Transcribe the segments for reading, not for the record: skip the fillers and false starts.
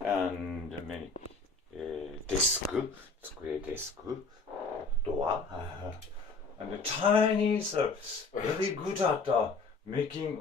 and many desk, door. And the Chinese are very good at making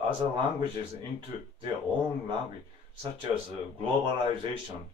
other languages into their own language, such as globalization.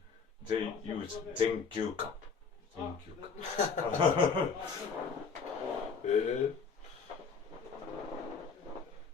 They use Zenkyuka.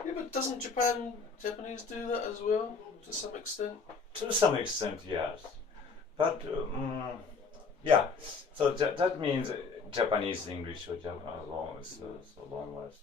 Yeah, but doesn't Japanese do that as well, to some extent? To some extent, yes. But, yeah, so that means Japanese English or Japanese long words.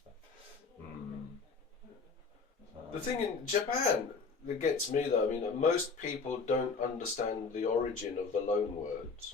The thing in Japan that gets me though, I mean, most people don't understand the origin of the loan words.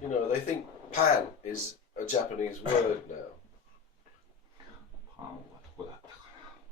You know, they think pan is a Japanese word now.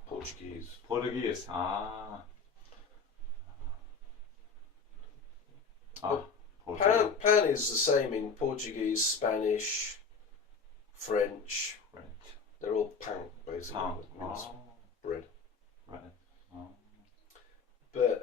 Portuguese. Portuguese. Portuguese. Pan is the same in Portuguese, Spanish, French. They're all pan, basically. Means bread. Right. But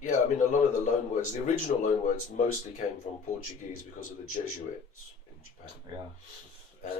yeah, I mean, a lot of the loan words, the original loan words, mostly came from Portuguese because of the Jesuits in Japan. Yeah.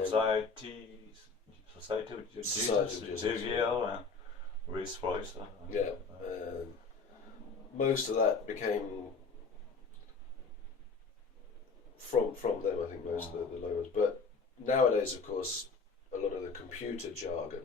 Society of Jesus, Xavier, and Reese Royce. Yeah. Most of that became from them, I think, most of the loan words. But nowadays, of course, a lot of the computer jargon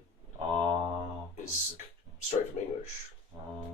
is straight from English.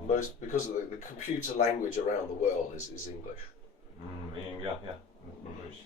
Most because of the computer language around the world is English. English.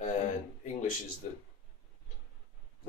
And English is the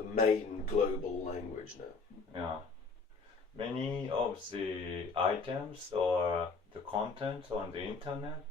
main global language now. Yeah. Many of the items or the content on the internet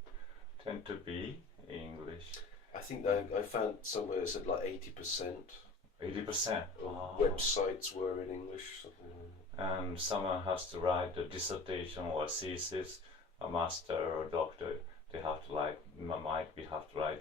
tend to be English. I think I found somewhere it said like 80%. 80%. Of websites were in English. Something like that. And someone has to write a dissertation or a thesis, a master or doctor. They have to write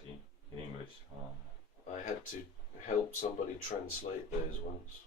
in English. I had to help somebody translate theirs once.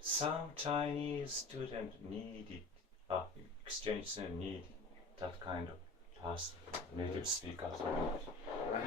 Some Chinese student needed, exchange student needed that kind of person, native speakers of English. I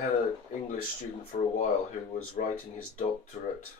had an English student for a while who was writing his doctorate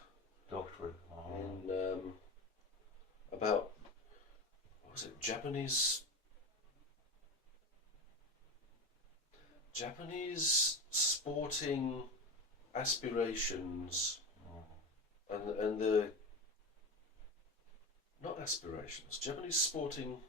in about, what was it, Japanese sporting aspirations and the not aspirations, Japanese sporting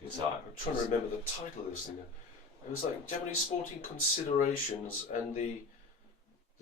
design. I'm trying to remember the title of this thing. It was like Japanese sporting considerations and the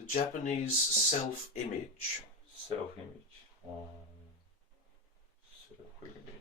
Japanese self-image. Self-image.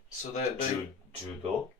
So they judo.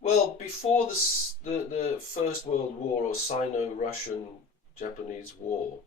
Well, before the First World War or Sino-Russian-Japanese War,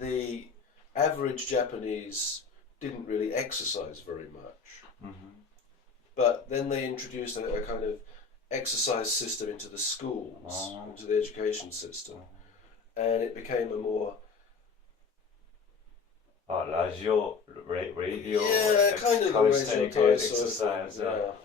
the average Japanese didn't really exercise very much. But then they introduced a kind of exercise system into the schools, into the education system, and it became a more radio. Yeah, kind of the radio exercise. But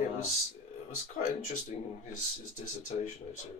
it was quite interesting. His dissertation actually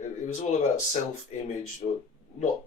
it was all about self-image, or not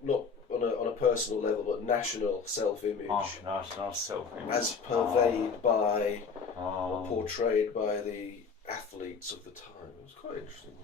on a personal level, but national self-image. National self-image. As purveyed by or portrayed by the athletes of the time. It was quite interesting.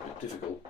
A bit difficult.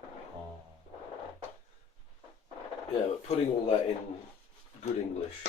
Yeah, but putting all that in good English.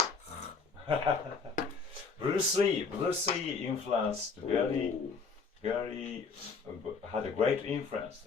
Bruce Lee influenced had a great influence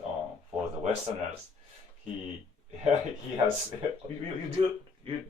for the Westerners. He has. You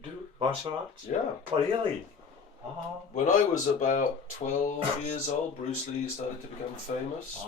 do martial arts? Yeah. Oh, really? When I was about 12 years old, Bruce Lee started to become famous.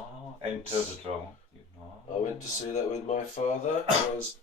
Enter the Dragon. I went to see that with my father when I was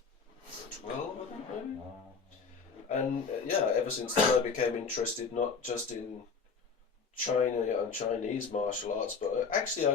12, I think, maybe. And yeah, ever since then I became interested not just in China and Chinese martial arts, but actually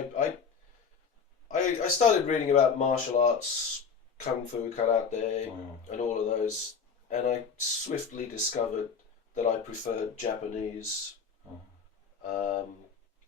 I started reading about martial arts, kung fu, karate, and all of those, and I swiftly discovered that I preferred Japanese,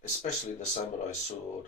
especially the samurai sword.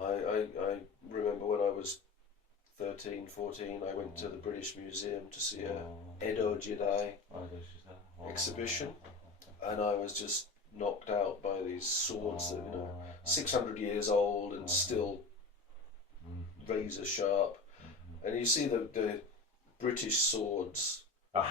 I remember when I was 13, 14, I went to the British Museum to see a Edo Jidai exhibition, and I was just knocked out by these swords that, 600 years old and still razor sharp. And you see the British swords, of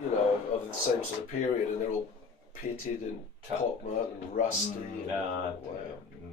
the same sort of period, and they're all pitted and pockmarked and rusty. Wow.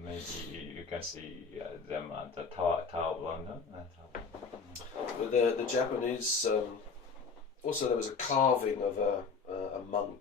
Maybe you can see them at the Tower of London. But the Japanese, also there was a carving of a monk.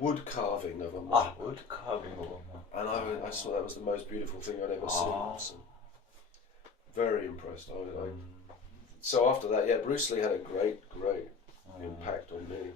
Wood carving of a monk. Wood carving of a monk. And I saw that was the most beautiful thing I'd ever seen. So very impressed. So after that, Bruce Lee had a great impact on me.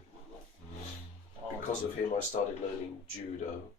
Because of him, I started learning judo.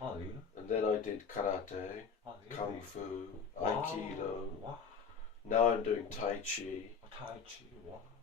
And then I did karate, kung fu, aikido. Now I'm doing tai chi.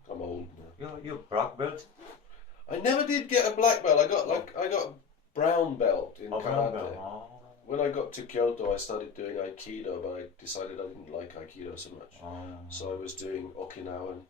I'm old now. You're black belt? I never did get a black belt. I got a brown belt in karate. When I got to Kyoto, I started doing aikido, but I decided I didn't like aikido so much. So I was doing Okinawan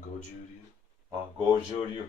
Goju-ryu. Goju-ryu.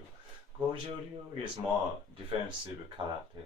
Goju-ryu is more defensive karate.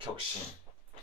Kyokushin,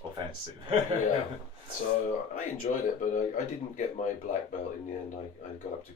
offensive. Yeah. So I enjoyed it, but I didn't get my black belt in the end. I got up to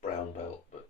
brown belt, but.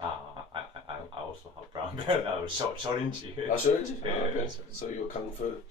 I also have brown belt now. Shorinji. Shorinji? Yeah. Okay. So you're kung fu.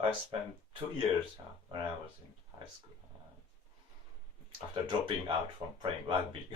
I spent 2 years when I was in high school. After dropping out from playing rugby.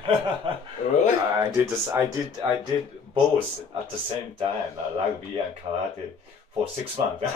Really? I did both at the same time, rugby and karate for 6 months.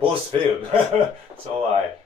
Both failed. So I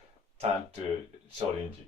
turned to Shorinji.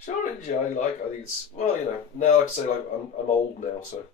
Shorinji, I think it's, now like I say, I'm old now, so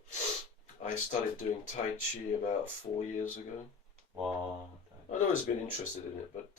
I started doing Tai Chi about 4 years ago. Wow. I'd always been interested in it, but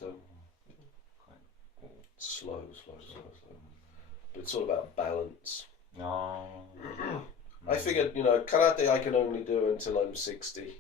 slow. But it's all about balance. I figured, karate I can only do until I'm 60.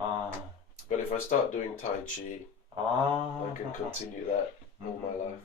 But if I start doing Tai Chi, I can continue that all my life.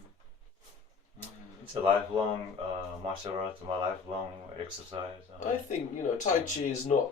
It's a lifelong martial arts, my lifelong exercise. I think, Tai Chi is not,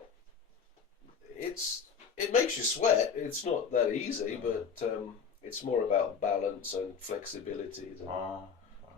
it makes you sweat. It's not that easy, but it's more about balance and flexibility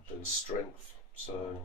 than strength. So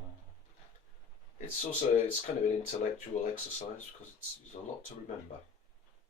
it's kind of an intellectual exercise because it's a lot to remember.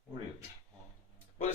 Really? Well,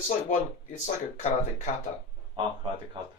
it's like a karate kata. Karate kata.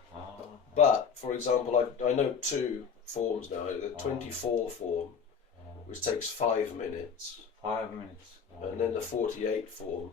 But, for example, I know 2 forms now. The 24 form, which takes 5 minutes. 5 minutes. And then the 48 form,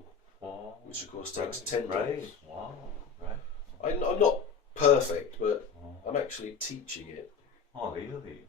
which of course takes 10 minutes. Wow. Right. I'm not perfect, but I'm actually teaching it. Oh, really?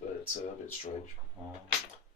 But it's a bit strange. But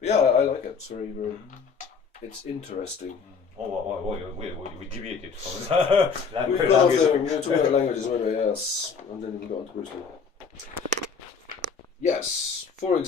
yeah, I like it. It's very, it's interesting. We deviated from the language. We were talking about languages, weren't we? Yes. And then we got onto Bruce Lee. Yes. For example.